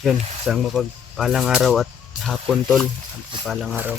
Yun, isang mapagpalang araw at hapon tol. Mapagpalang araw.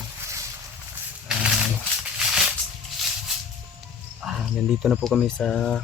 Nandito na po kami sa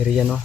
area no.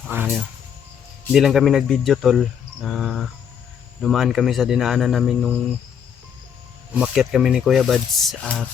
Hindi lang kami nag-video tol na dumaan kami sa dinaanan namin nung umakyat kami ni Kuya Bads at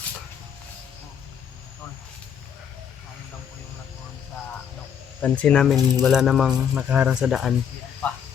pansin namin wala namang nakaharang sa daan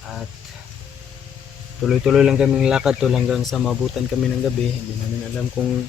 at tuloy-tuloy lang kami lakad tol hanggang sa mabutan kami ng gabi. Hindi namin alam kung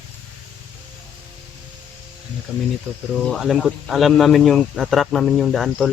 ano kami nito, pero alam namin yung na-track namin yung daan tol.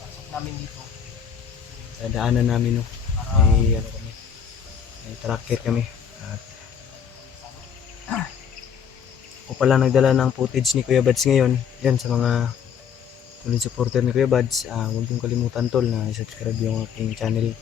Pasok namin dito. Sa daanan namin no. May ano kami. May tracker kami. At ako pala nagdala ng footage ni Kuya Bads ngayon. Yan sa mga solid supporter ni Kuya Bads. Huwag yung kalimutan tol na i-subscribe yung aking channel.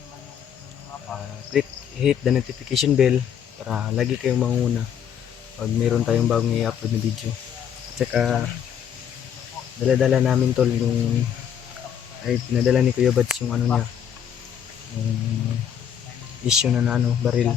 Hit the notification bell para lagi kayong manguna pag meron tayong bagong i-upload na video. At saka dala-dala namin tol yung pinadala ni Kuya Bads yung ano niya, yung issue na baril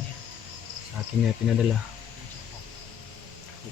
sa akin niya pinadala.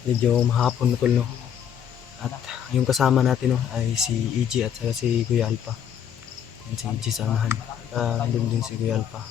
Medyo mahapon na tol no. At yung kasama natin no ay si EG at saka si Kuya Alpha. Yan si EG samahan. Andun din si Kuya Alpha.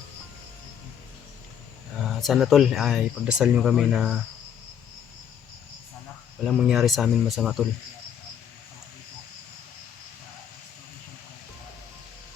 Sana tol ay pagdasal nyo kami na walang mangyari sa amin masama tol.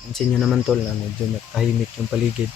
Pansin nyo naman tol na medyo tahimik yung paligid.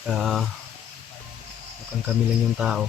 Saka mukhang kami lang yung tao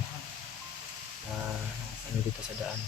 dito sa daan.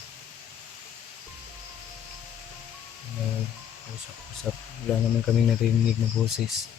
Usap-usap. Wala naman kaming narinig na boses.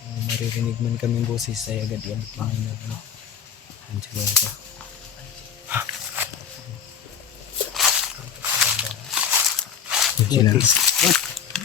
Kung maririnig man kaming boses ay agad yan kami na ano siguro ito.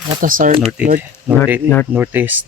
Ito sir, Northeast.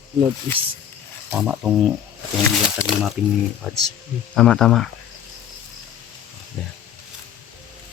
Tama tong latag na mapping ni Bads. Tama.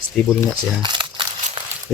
Stable nga siya.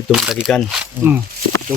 Itong tagikan. Ito.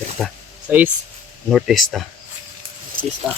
Serta. Size. Northeast ta. Sista.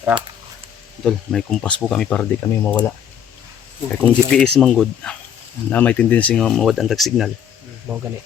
Track. Tol, may kumpas po kami para di kami mawala. Kaya kung GPS manggod, na may tendency nga mawad ang tag-signal. Mau gani.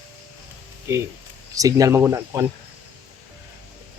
Okay. Signal mo na kuan.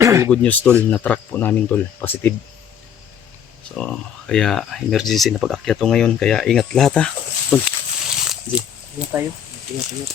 Good news tol, na-track po namin tol, positive. So, kaya emergency na pag-akyat to ngayon, kaya ingat lahat ha. Tol. Ingat tayo. Ingat.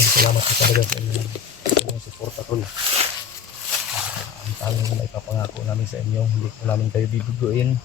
Salamat po talaga sa inyong suporta tol. Ang tanging na ipapangako namin sa inyo, hindi po namin kayo bibuguin.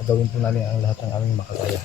Gagawin po namin ang lahat ng aming makakaya.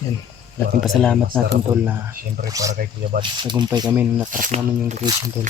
Laking pasalamat natin tol na siyempre para kay Kuya Bads. nagumpay kami na na-track namin yung location tol.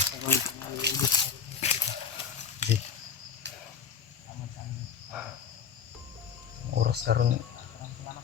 Oras karon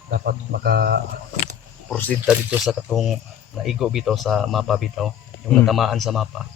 dapat maka-proceed ta dito sa katong naigo bitaw sa mapa bitaw. Yung natamaan sa mapa.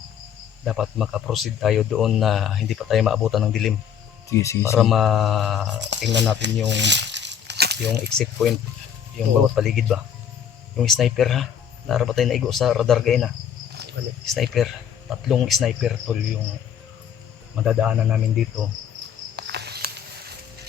Dapat maka-proceed tayo doon na hindi pa tayo maabutan ng dilim. Sige. Para tingnan natin yung exit point, yung bawat paligid ba. Yung sniper ha. Nara ba tayo naigo sa radar gay na. Sniper. 3 sniper tol yung madadaanan namin dito.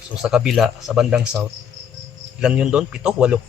So sa kabila, sa bandang south, ilan yun doon? 7, 8.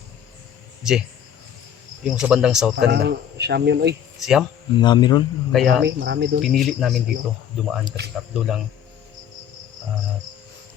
J. Yung sa bandang south kanina. Siyam yun, oy. Siyam? Nami ron. Kaya Marami doon. pinili namin dito dumaan kasi 3 lang.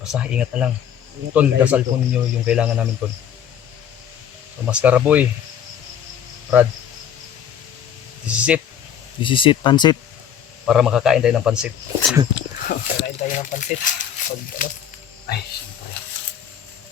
Basta ingat na lang. Tol, dasal po ninyo yung kailangan namin tol. So Maskaraboy, Brad, This is it, pansit. para makakain tayo ng pansit. Kailangan tayo ng pansit. Pag ano, Ay, siyempre.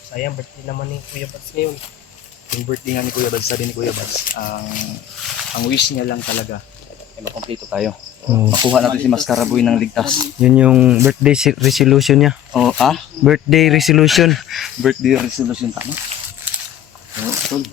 sayang birthday naman ni Kuya Bads ngayon. Yung birthday nga ni Kuya Bads, sabi ni Kuya Bads, ang wish niya lang talaga ay makompleto tayo. Oh. Makuha natin si Maskaraboy ng ligtas. Yun yung birthday resolution niya. Oh, Birthday resolution. birthday resolution tama? Tol.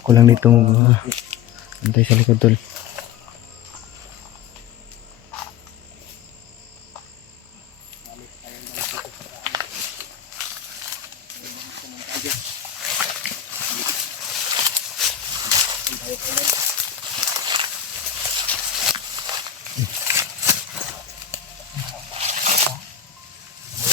Kulang dito antay sa likod tol.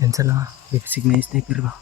Yan sa lang. Bibisig na sniper ba?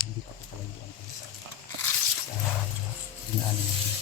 Hindi pa po pala yung sa dinaanan namin.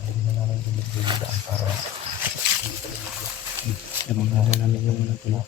Hindi na namin dumagdaan para hindi pala Lamang naman namin yung mga tula.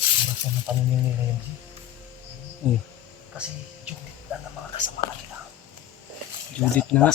para sa mga paningin nila yun. Kasi Judith lang ang mga kasama nila. Judith na nga.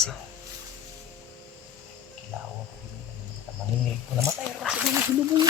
Kilawa ko din nila maningin ko namatay ako sa mga ginubong.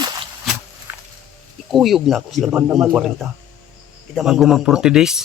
Ikuyog na ako sila bang Naman 40. Bago mag 40 days.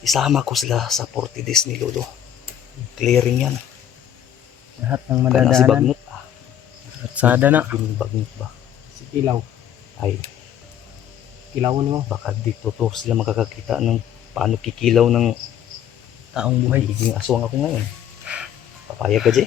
Isama ko sila sa 40 days ni Lolo. Clearing yan. Lahat ng Kana si madadaanan. Bagnot. At sada na. Bagnot ba? Si Kilaw. Ay, Kilawon mo. baka dito to sila makakakita ng paano kikilaw ng Taong buhay. magiging aswang ako ngayon. Papayag ka, Jay?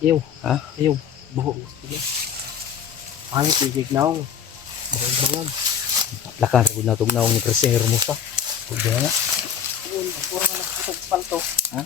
Ew. Ha? Ew. Buho. Sige. Pangit yung gignaw. Buho bangon. Lakan sa na itong naong ni Crescent Hermosa. Huwag na nga. Yun. Kurang na nakaputag spalto. Ha?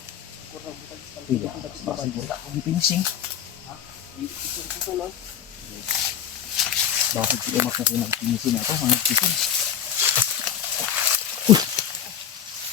Kurang butag spalto. Uy, baka wala akong finishing. Ito lang. Bakit si Emak na pinag finishing na ito? Mga chicken.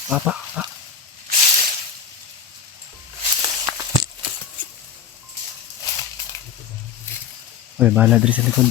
Papa, ha? Uy, bahala diri sa likod.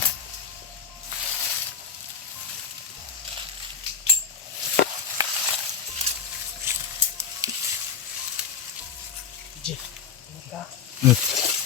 Jay, ano ka?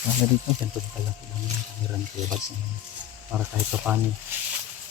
Bahala dito. Ganito pa lang po namin yung camera ni Kuya Bags naman. Para kahit pa paano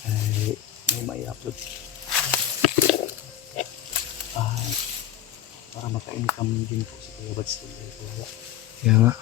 ay may upload. Para maka-income din po si Kuya Bags doon dahil wala. Kaya nga.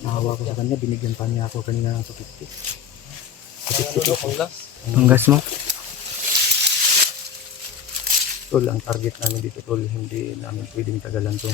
Nahawa ko sa kanya, binigyan pa niya ako kanina ng 250. 250 Panggas mo. Tol, ang target namin dito tol, hindi namin pwedeng tagalan to.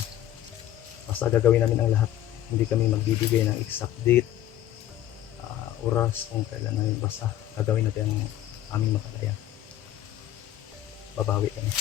Basta gagawin namin ang lahat. Hindi kami magbibigay ng exact date, oras kung kailan namin. Basta gagawin natin ang aming makadaya. Babawi kami.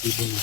Sige na.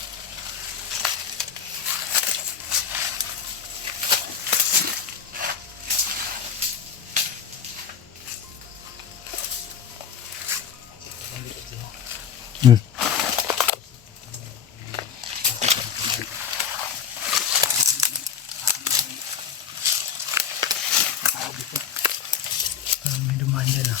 May dumaan dyan ah.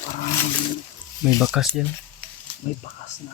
Parang May bakas dyan. may bakas na.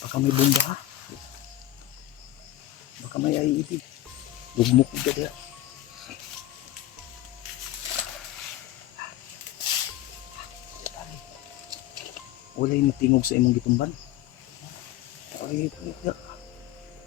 Baka may bomba ha. Baka may aiitid. Lugmok ka dyan. Wala yung natingog sa imong gitumban. Ay,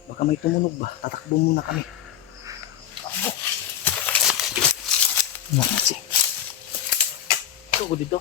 baka may tumunog ba? Tatakbo muna kami. Takbo. Kasi, Ito ko dito.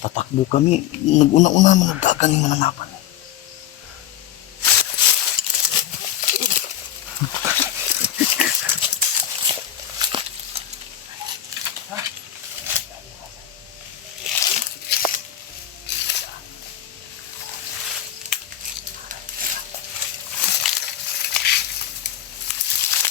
tatakbo kami. Nag-una-una man nagdagan yung mananapan.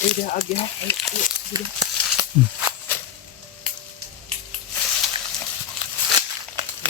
Eh, dah agi ha. Ay, dito.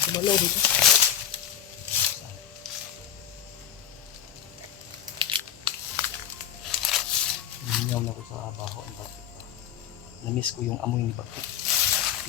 Kumalaw dito. Nanyaw na ko sa baho ang bakit. Na-miss ko yung amoy ni Baktik.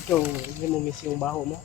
Ikaw, hindi mo miss yung baho mo.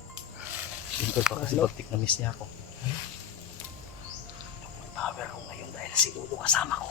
Siyempre pa kasi Ano? Baktik na-miss niya ako. Power ko ngayon dahil si Lolo kasama ko.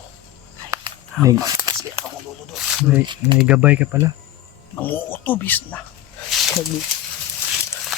May, Kasi ako ng Lolo doon. may gabay ka pala. Manguutubis na.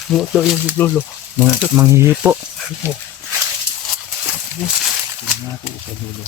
Mo to yung lolo. Manghihipo. Tingnan natin sa dulo.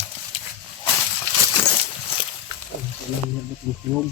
Walang nilabot yung tiyog.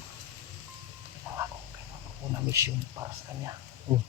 Tingnan ako kaya ako na mission para sa kanya. Oh.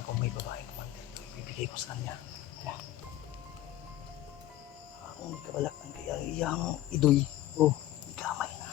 Kung may babaeng commander to, ibibigay ko sa kanya. Kung di kabalak ng kaya iyang idoy, Oh. gamay na.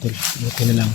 Tol, buti na lang.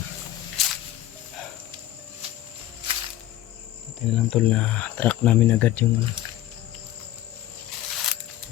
Buti na lang tol na track namin agad yung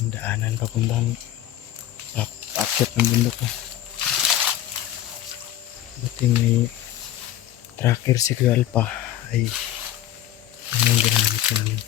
daanan papuntang paakyat ng bundok na. Buti may tracker si Kuya Alpha ay ano yung ginamit namin.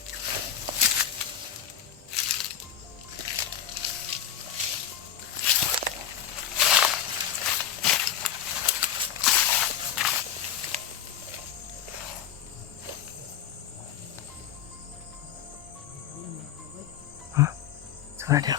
Sana dia.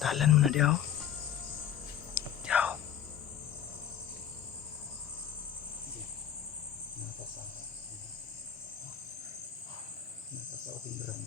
Talan mo na dia. Jauh. Nasa open ground.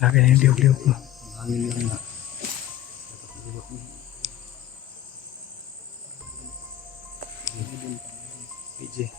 Lagi na yung liog-liog mo. Hangin lang na. PJ.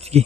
Sige.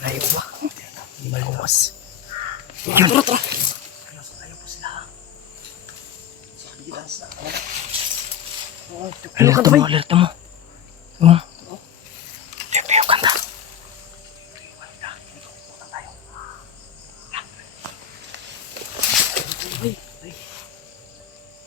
Layo ba? Hindi maluwas. Yun. Tara, tara. Layo po sila. Alerta mo, alerta mo. Oh. Piyo kanta.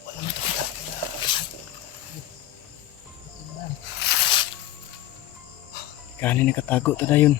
Wala mo ito kita. Kali nakatago tada yun.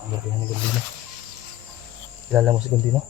Ang gabi ni Gundino. Kilala mo si Gundino?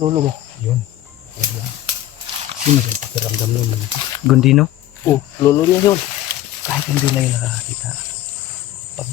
Lolo mo. Yun. Sino? Pakiramdam nun. Gundino? Oh, lolo niya yun. Kahit hindi na yun nakakakita. Pag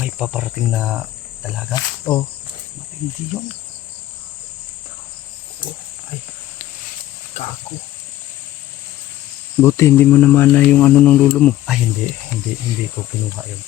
may paparating na dalaga, Oh. matindi yun. Kako. Buti hindi mo naman na yung ano ng lulo mo. Ay, hindi ko kinuha yun.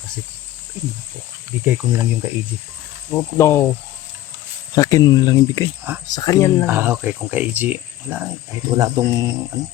Kasi, ay, naku, bigay ko nilang yung kay AJ. Oh, no. Sa akin mo lang ibigay. Ah, Sa kanya lang. okay, kung kay AJ, wala eh. Kahit wala tong, ano,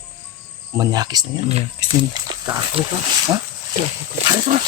manyakis na yan. Yeah, kasi Kako ka. Ha? Ano ka?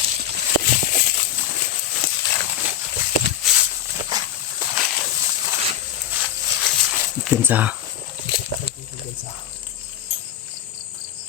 pensa.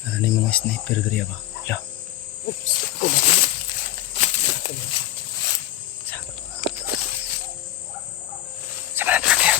Ano yung mga sniper diri ba? Ya. Sa mana tracker?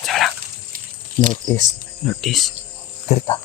Sa mana? Northeast. Kerta.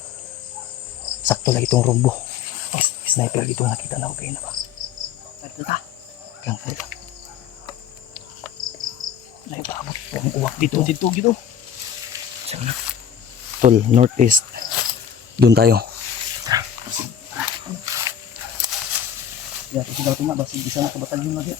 Sakto lang itong rumbo. Sniper dito nakita na ko kayo na ba? Ito ta. Kang kerta. Naibabot po ang uwak dito. Dito gitu. Sa mana? Tol, northeast. Doon tayo. Ya, ito daw ito nga. Basta isa na kabatag yung lagi.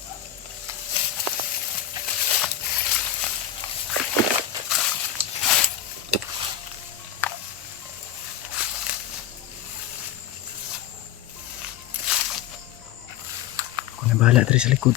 Ako na bahala diri sa likod.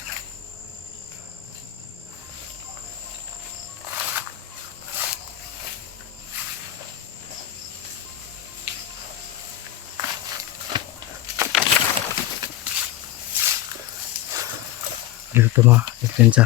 Dito mga depensa.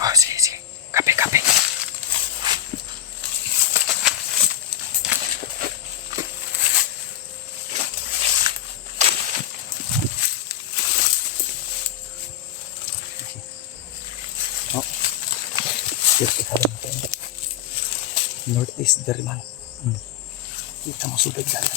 Oh, sige, sige. Kape, kape. Dito kita lang ito. Northeast dari man. Kita mo subig dalan.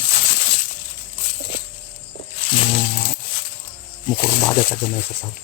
Mukurbada sa gamay sa south.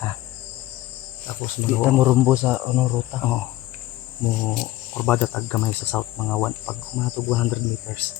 Ha? Tapos Kita mo rumbo sa anong ruta. Oo. Mo kurbada tag gamay sa south mga pag humatog 100 meters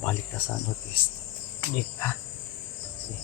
balik ta sa northeast. Ha? Sige.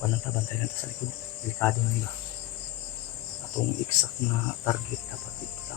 Kuha ng tabantay lang ta sa likod. Delikado na ba? Atong exact na target dapat di pa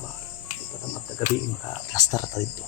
ta magtagabi maka-plaster ta dito.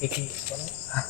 Iki. Ha?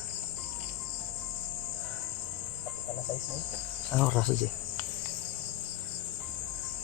Ano oras Jay?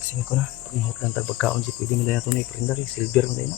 5 na. Pag mahot lang tagpagkaon Jay, pwede mo na ito na i-prender. Silver mo na yun.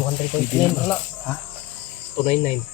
229 na. Ha? 299.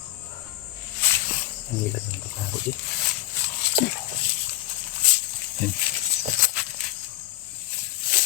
Ang ilag ng pagkago Jay.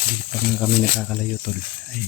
Hindi pa nga kami nakakalayo tol. Ay,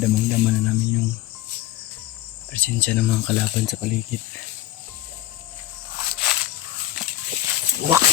damang-dama na namin yung presensya ng mga kalaban sa paligid. Wak!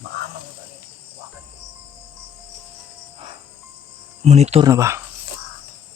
Maamang mo tani. Wakan. Monitor na ba?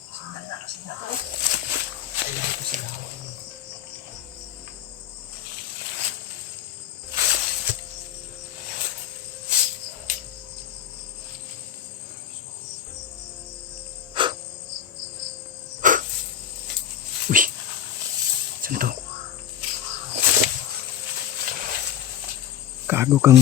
Signal na. Ayaw ko sa lawa. Uy! Saan to? Kago kang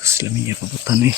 sa lamig niya pabutan eh.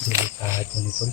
Delikado ni tol.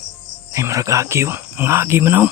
Ay marag agi oh. Ang agi man oh.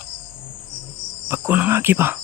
Pagko ng agi pa.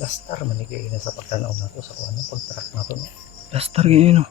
Plaster manigay na sa pagtanaw na to sa kuwan ng pag-track na to. No? Plaster ganyan oh.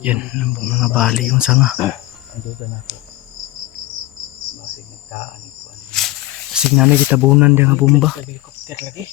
Yan, lambong mga bali yung sanga. Ang duda na to. Basig nagtaan ito. Kasig na kita bunan din nga bomba. Sa helicopter lagi.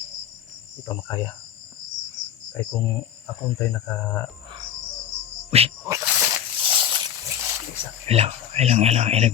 Di pa makaya. Kaya kung ako tayo naka... Uy! Ilang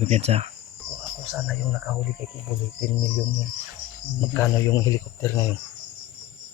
gabiyansa. Kung ako sana yung nakahuli kay Kibuloy, 10 million yun. Magkano yung helicopter ngayon?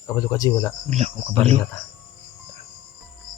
Kabalo ka G, wala. Wala ko Bari kabalo. na ta.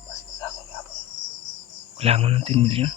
Basig magkakon nga po. Wala mo ng 10 million.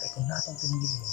Kaya kung natong 10 million,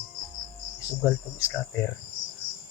isugal to scatter,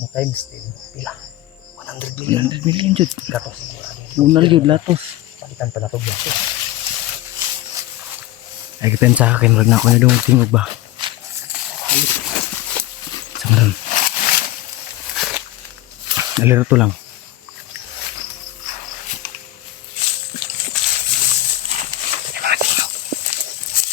mo times 10, pila? 100 million. 100 million jud. Katong sigurado. Unal jud latos. Palitan pa na to biyaso. Ay kapen sa akin, wag na ako na doon tingog ba. Samaran. Naliro to lang.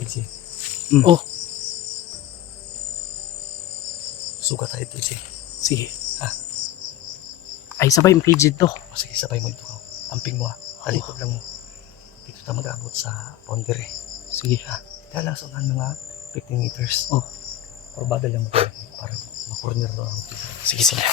Easy. Oh, Sugat tayo ito, Jay. sige. Ha? Ay, sabay impigid to. O sige, sabay mo ito. Amping mo ha. Talikod lang mo. Dito tayo mag-abot sa boundary. Sige. Ha? Kaya lang sa unahan mga 15 meters. Oh. Kurbada lang mo tayo para makorner doon ang pisa. Sige, sige.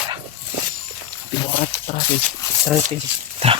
Tara, tara, tara, tara. Tara.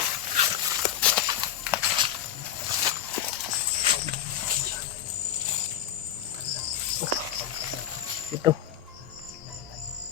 Ito.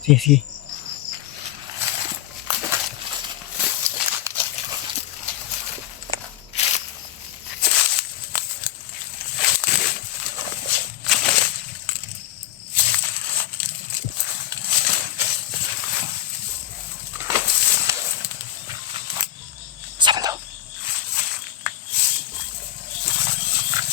Sige, sige.